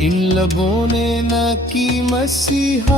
इन लबों ने न की मसीहाई,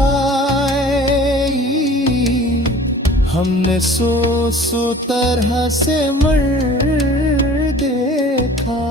हमने सौ सौ तरह से मर देखा।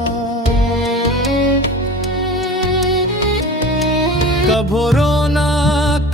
कभो रोना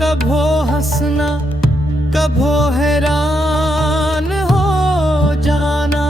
कभो हंसना, कभो हैरान हो जाना।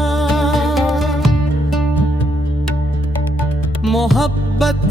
मोहब्बत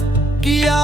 किया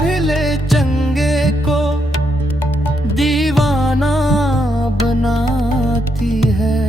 भिले चंगे को दीवाना बनाती है।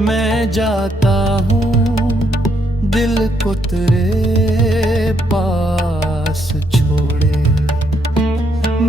मैं जाता हूँ दिल को तेरे पास छोड़े,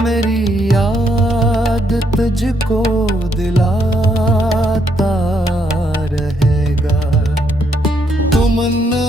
मेरी याद तुझको दिलाता रहेगा। तुमन्ना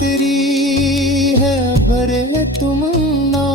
तेरी है भरे तुमन्ना,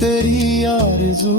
तेरी आरज़ू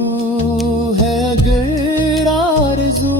है अगर आरज़ू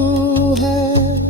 है।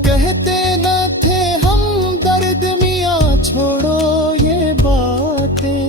कहते न थे हम दर्द मियाँ छोड़ो ये बातें,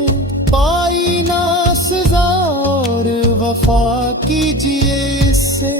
पाई ना सज़ा और वफा कीजिए इससे।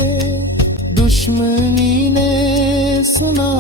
दुश्मनी ने सुना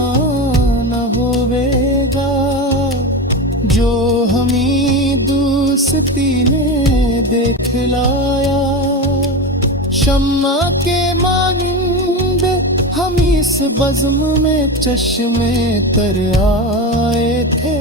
न होवेगा, जो हमी दोस्ती ने देखलाया। शम्मा के मानिंद हम इस बज़्म में चश्मे तर आए थे,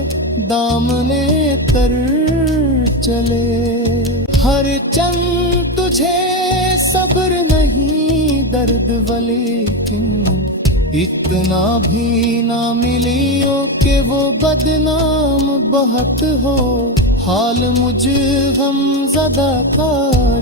दामने तर चले। हर चंद तुझे सब्र नहीं दर्द वलीकिन, इतना भी ना मिलियो कि वो बदनाम बहुत हो। हाल मुझ गमज़दा का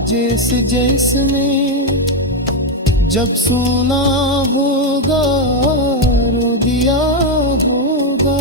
जैस जैसने, जब सुना होगा रो दिया होगा।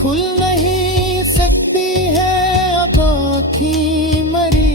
खुल नहीं सकती है अब आँखें मरी,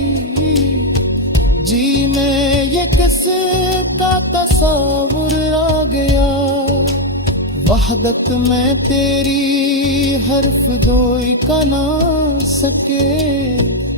जी में ये किसका तस्वुर आ गया। वहदत में तेरी हर्फ दोई का ना सके,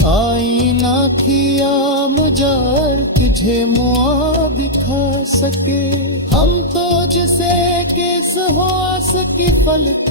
आईना किया मुजार तुझे मुआ दिखा सके। हम तो जिसे किस होस की फलक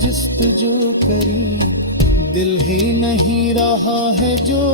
जिस्तजू करी, दिल ही नहीं रहा है जो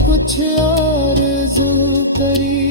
कुछ आरज़ू करी।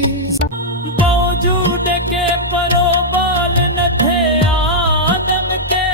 बावजूद के परो बाल न थे आदम के,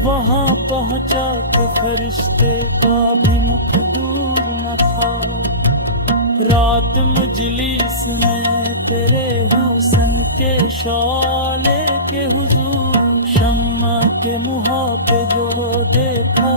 वहाँ पहुँचा तो फरिश्ते का भी मुख दूर न था। रात मजलिस में तेरे हुस्न के शौले के हुजूर, शम्मा के मुँह पे जो देखा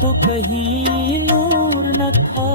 तो कहीं नूर न था।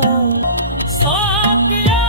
साकिया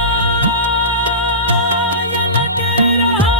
ये लग रहा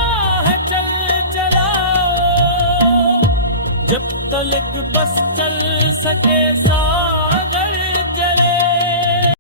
है चल चलाओ, जब तलक बस चल सके सा